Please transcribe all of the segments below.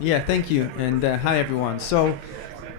Yeah, thank you, and hi everyone. So,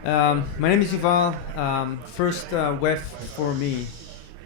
my name is Yuval. First, WEF for me.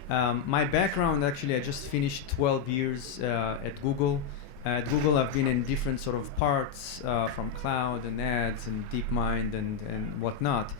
My background actually, I just finished 12 years at Google. At Google, I've been in different sort of parts, from cloud and ads and DeepMind and whatnot.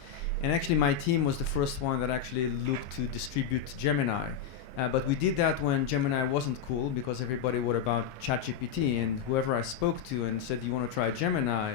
And actually, my team was the first one that actually looked to distribute Gemini. But we did that when Gemini wasn't cool because everybody were about ChatGPT, and whoever I spoke to and said, "You want to try Gemini?"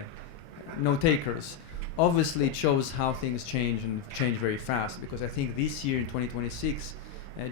No takers. Obviously, it shows how things change and change very fast, because I think this year in 2026,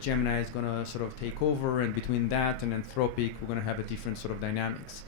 Gemini is going to sort of take over, and between that and Anthropic, we're going to have a different sort of dynamics.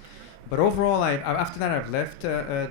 But overall, after that, I've left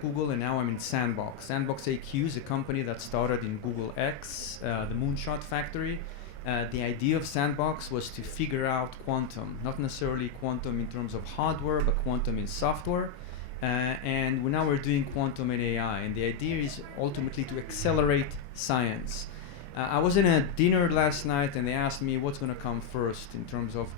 Google, and now I'm in Sandbox. Sandbox AQ is a company that started in Google X, the Moonshot Factory. The idea of Sandbox was to figure out quantum, not necessarily quantum in terms of hardware, but quantum in software. And now we're doing quantum and AI, and the idea is ultimately to accelerate science. I was in a dinner last night, and they asked me what's going to come first in terms of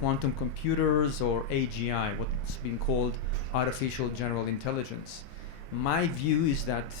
quantum computers or AGI, what's been called artificial general intelligence. My view is that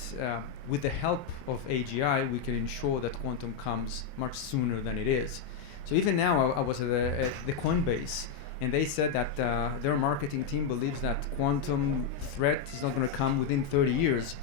with the help of AGI, we can ensure that quantum comes much sooner than it is. So even now, I was at the Coinbase, and they said that their marketing team believes that quantum threat is not going to come within 30 years.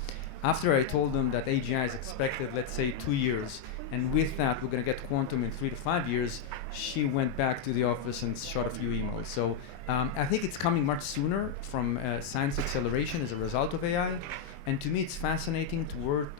After I told them that AGI is expected, let's say, 2 years, and with that we're going to get quantum in 3 to 5 years, she went back to the office and shot a few emails. So I think it's coming much sooner from science acceleration as a result of AI. And to me, it's fascinating to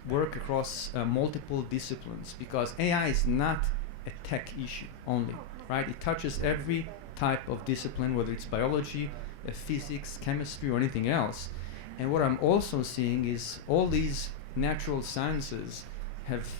work across multiple disciplines, because AI is not a tech issue only, right? It touches every type of discipline, whether it's biology, physics, chemistry, or anything else. And what I'm also seeing is all these natural sciences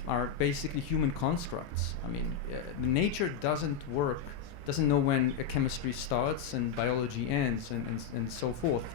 are basically human constructs. I mean, nature doesn't know when a chemistry starts and biology ends, and so forth.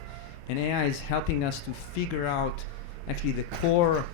And AI is helping us to figure out actually the core,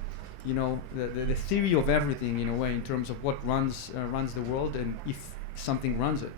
the theory of everything in a way, in terms of what runs the world, and if something runs it.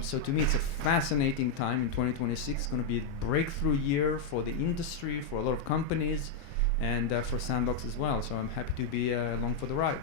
So to me, it's a fascinating time in 2026. It's going to be a breakthrough year for the industry, for a lot of companies, and for Sandbox as well. So I'm happy to be along for the ride.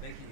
Thank you.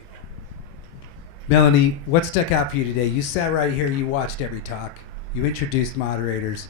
Melanie, what stuck out for you today? You sat right here, you watched every talk, you introduced moderators.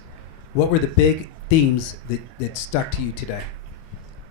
What were the big themes that stuck to you today?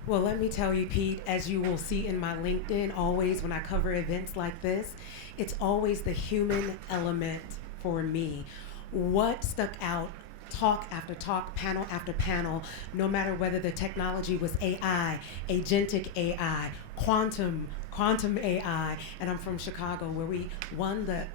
Well, let me tell you, Pete, as you will see in my LinkedIn, always when I cover events like this, it's always the human element for me. What stuck out, talk after talk, panel after panel, no matter whether the technology was AI, agentic AI, quantum AI, and I'm from Chicago, where we won the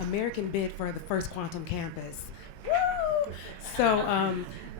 American bid for the first quantum campus. Woo! So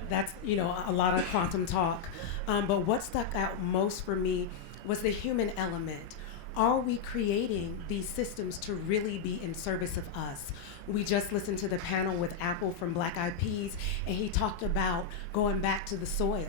that's, a lot of quantum talk. But what stuck out most for me was the human element. Are we creating these systems to really be in service of us? We just listened to the panel with Apple from Black Eyed Peas, and he talked about going back to the soil.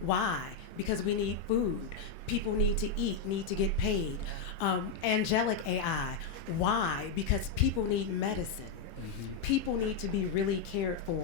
Why? Because we need food. People need to eat, need to get paid. Angelic AI. Why? Because people need medicine. People need to be really cared for.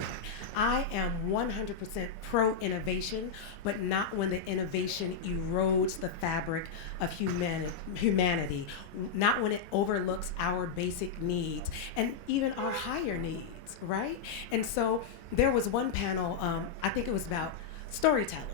I am 100% pro-innovation, but not when the innovation erodes the fabric of humanity, not when it overlooks our basic needs and even our higher needs, right? And so there was one panel, I think it was about storytelling.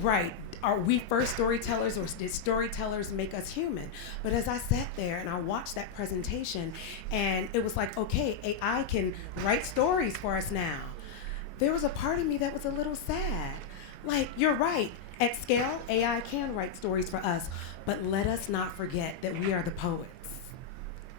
Right. Are we first storytellers, or did storytellers make us human? But as I sat there and I watched that presentation, and it was like, okay, AI can write stories for us now. There was a part of me that was a little sad. Like, you're right. At scale, AI can write stories for us, but let us not forget that we are the poets.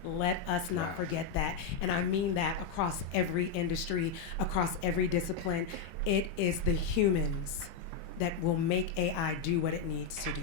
Let us not forget that. And I mean that across every industry, across every discipline. It is the humans that will make AI do what it needs to do.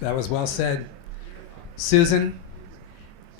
That was well said. Susan?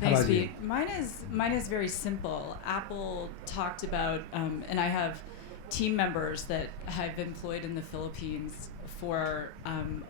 Thanks, Pete. Mine is very simple. Apple talked about, and I have team members that I've employed in the Philippines for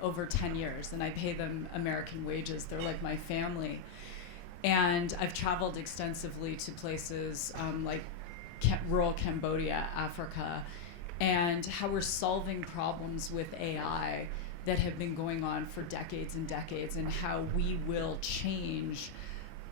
over 10 years, and I pay them American wages. They're like my family. And I've traveled extensively to places like rural Cambodia, Africa, and how we're solving problems with AI that have been going on for decades and decades, and how we will change,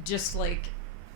just like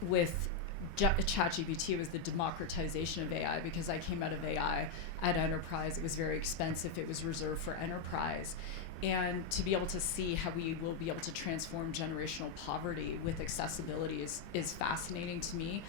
with ChatGPT. It was the democratization of AI, because I came out of AI at enterprise. It was very expensive. It was reserved for enterprise. And to be able to see how we will be able to transform generational poverty with accessibility is fascinating to me.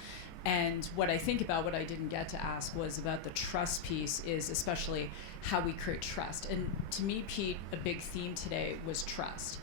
And what I think about, what I didn't get to ask, was about the trust piece, is especially how we create trust. And to me, Pete, a big theme today was trust.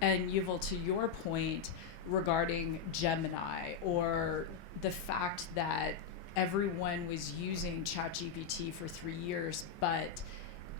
And Yuval, to your point regarding Gemini, or the fact that everyone was using ChatGPT for 3 years, but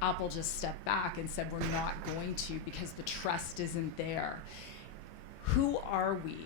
Apple just stepped back and said, we're not going to, because the trust isn't there. Who are we?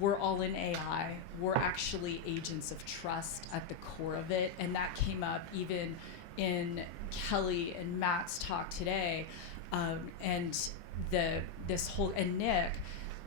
We're all in AI. We're actually agents of trust at the core of it. And that came up even in Kelly and Matt's talk today. And Nick,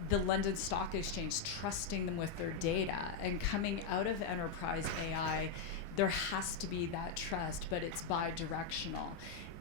the London Stock Exchange, trusting them with their data. And coming out of enterprise AI, there has to be that trust, but it's bi-directional.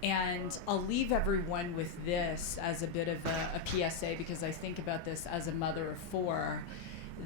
And I'll leave everyone with this as a bit of a PSA, because I think about this as a mother of 4,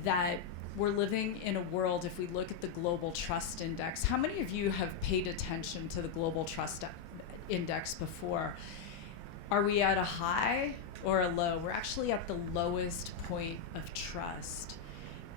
that we're living in a world, if we look at the Global Trust Index, how many of you have paid attention to the Global Trust Index before? Are we at a high or a low? We're actually at the lowest point of trust.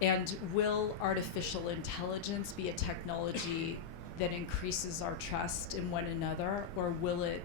And will artificial intelligence be a technology that increases our trust in one another, or will it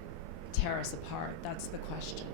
tear us apart? That's the question.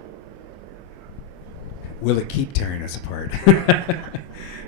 Will it keep tearing us apart?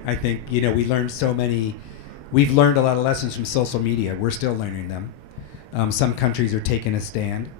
I think, we've learned a lot of lessons from social media. We're still learning them. Some countries are taking a stand.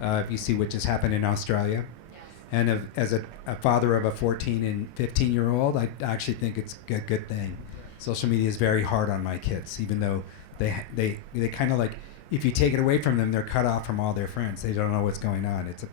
If you see what just happened in Australia. Yes. And as a father of a 14 and 15-year-old, I actually think it's a good thing. Social media is very hard on my kids, even though they kind of like, if you take it away from them, they're cut off from all their friends. They don't know what's going on. It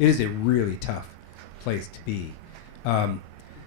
is a really tough place to be.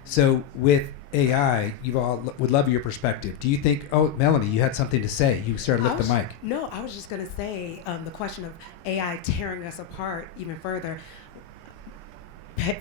So with AI, you all would love your perspective. Do you think, Melanie, you had something to say. You started lift the mic. No, I was just going to say the question of AI tearing us apart even further.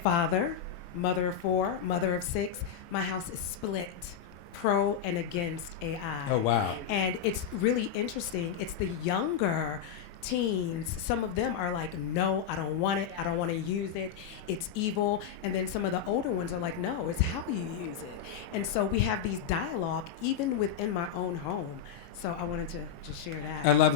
Father, mother of 4, mother of 6, my house is split, pro and against AI. Oh, wow. And it's really interesting. It's the younger teens, some of them are like, no, I don't want it. I don't want to use it. It's evil. And then some of the older ones are like, no, it's how you use it. And so we have these dialogue even within my own home. So I wanted to just share that. I love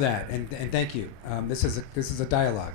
that, and thank you. This is a dialogue.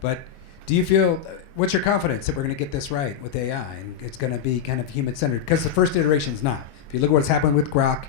But do you feel, what's your confidence that we're going to get this right with AI and it's going to be kind of human-centered? Because the first iteration is not. If you look at what's happened with Grok,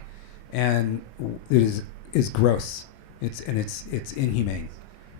and it is gross. It's inhumane.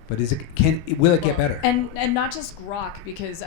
But will it get better? And not just Grok, because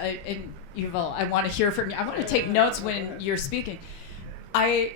Yuval, I want to hear from you. I want to take notes when you're speaking.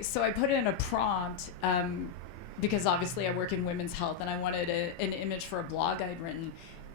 So I put in a prompt because obviously I work in women's health, and I wanted an image for a blog I'd written.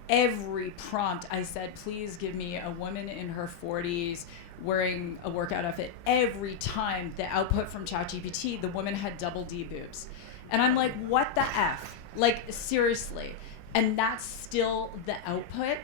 Every prompt I said, please give me a woman in her 40s wearing a workout outfit. Every time the output from ChatGPT, the woman had double D boobs. And I'm like, what the F? Like, seriously. And that's still the output.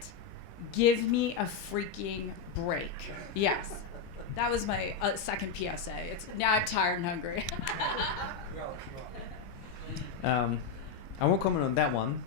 Give me a freaking break. Yes. That was my second PSA. Now I'm tired and hungry. I won't comment on that one.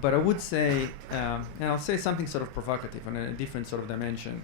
But I would say, and I'll say something sort of provocative on a different sort of dimension.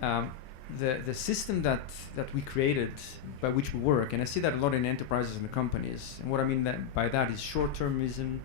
The system that we created by which we work, and I see that a lot in enterprises and companies, and what I mean by that is short-termism,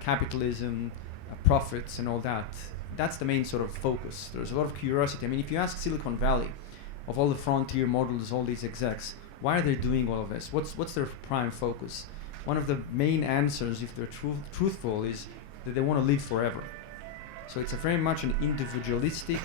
capitalism, profits, and all that. That's the main sort of focus. There's a lot of curiosity. I mean, if you ask Silicon Valley, of all the frontier models, all these execs, why are they doing all of this? What's their prime focus? One of the main answers, if they're truthful, is that they want to live forever. So it's a very much an individualistic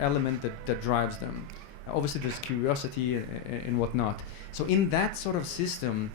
element that drives them. Obviously, there's curiosity and whatnot. So in that sort of system,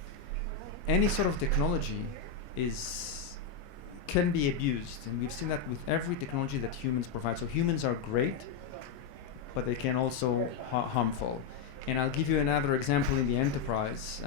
any sort of technology can be abused, and we've seen that with every technology that humans provide. So humans are great, but they can also harmful. And I'll give you another example in the enterprise.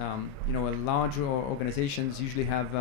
Larger organizations usually have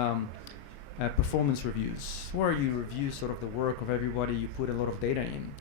performance reviews, where you review sort of the work of everybody. You put a lot of data in.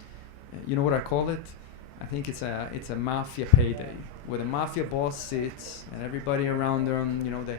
You know what I call it? I think it's a mafia payday, where the mafia boss sits and everybody around them, the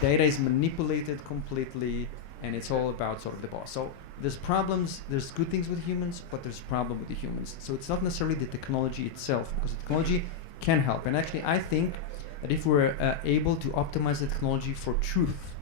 data is manipulated completely, and it's all about sort of the boss. So there's problems, there's good things with humans, but there's a problem with the humans. So it's not necessarily the technology itself, because the technology can help. And actually, I think that if we're able to optimize the technology for truth,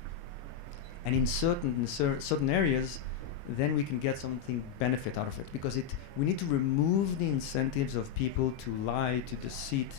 and in certain areas, then we can get something benefit out of it, because we need to remove the incentives of people to lie, to deceit,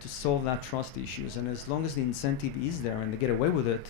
to solve that trust issues. And as long as the incentive is there and they get away with it,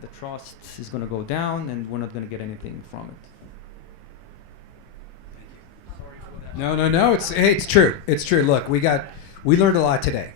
the trust is going to go down, and we're not going to get anything from it. No. It's true. It's true. Look, we learned a lot today.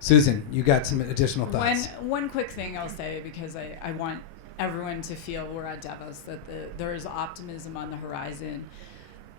Susan, you got some additional thoughts. One quick thing I'll say, because I want everyone to feel we're at Davos, that there is optimism on the horizon.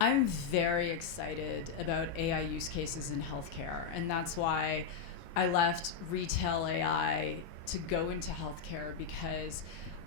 I'm very excited about AI use cases in healthcare, and that's why I left retail AI to go into healthcare, because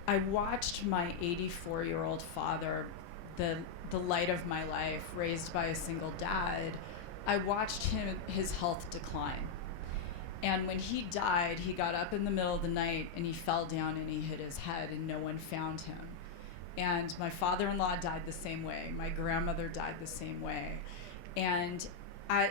I watched my 84-year-old father, the light of my life, raised by a single dad. I watched his health decline. And when he died, he got up in the middle of the night and he fell down and he hit his head and no one found him. And my father-in-law died the same way. My grandmother died the same way. And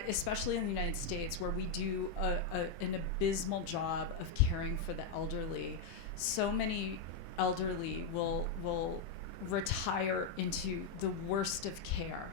especially in the United States, where we do an abysmal job of caring for the elderly, so many elderly will retire into the worst of care.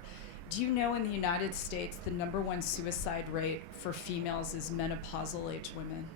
Do you know in the United States the #1 suicide rate for females is menopausal age women?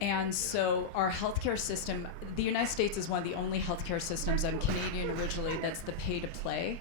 And so our healthcare system, the United States is one of the only healthcare systems, I'm Canadian originally, that's the pay to play.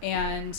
And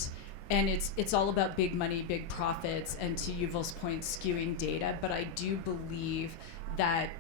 it's all about big money, big profits, and to Yuval's point, skewing data. But I do believe that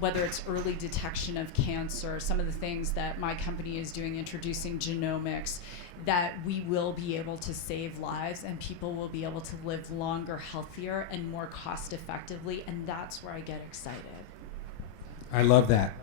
whether it's early detection of cancer, some of the things that my company is doing, introducing genomics, that we will be able to save lives and people will be able to live longer, healthier, and more cost effectively. And that's where I get excited. I love that.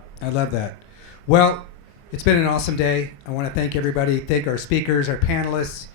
Well, it's been an awesome day. I want to thank everybody, thank our speakers, our panelists,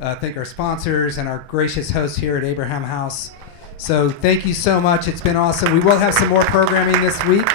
thank our sponsors, and our gracious hosts here at Abraham House. So thank you so much. It's been awesome. We will have some more programming this week.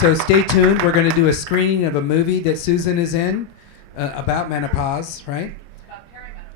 So stay tuned. We're going to do a screening of a movie that Susan is in about menopause, right?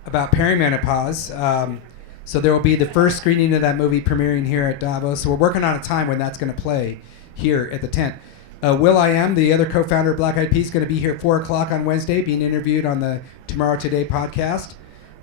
About perimenopause. So there will be the first screening of that movie premiering here at Davos. So we're working on a time when that's going to play here at the tent. will.i.am, the other co-founder of Black Eyed Peas, is going to be here at 4 o'clock on Wednesday, being interviewed on the Tomorrow Today podcast.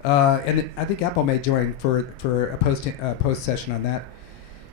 And I think Apple may join for a post session on that.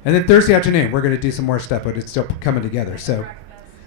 And then Thursday afternoon, we're going to do some more stuff, but it's still coming together. So,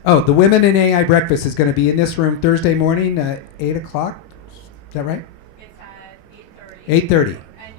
the Women in AI Breakfast is going to be in this room Thursday morning at 8 o'clock. Is that right? It's at 8:30. 8:30. And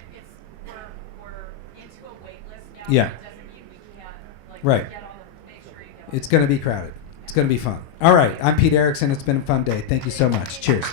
we're into a wait list now. Yeah. It doesn't mean we can't Right. get all the, make sure you get all It's going to be crowded. It's going to be fun. All right. I'm Pete Erickson. It's been a fun day. Thank you so much. Cheers.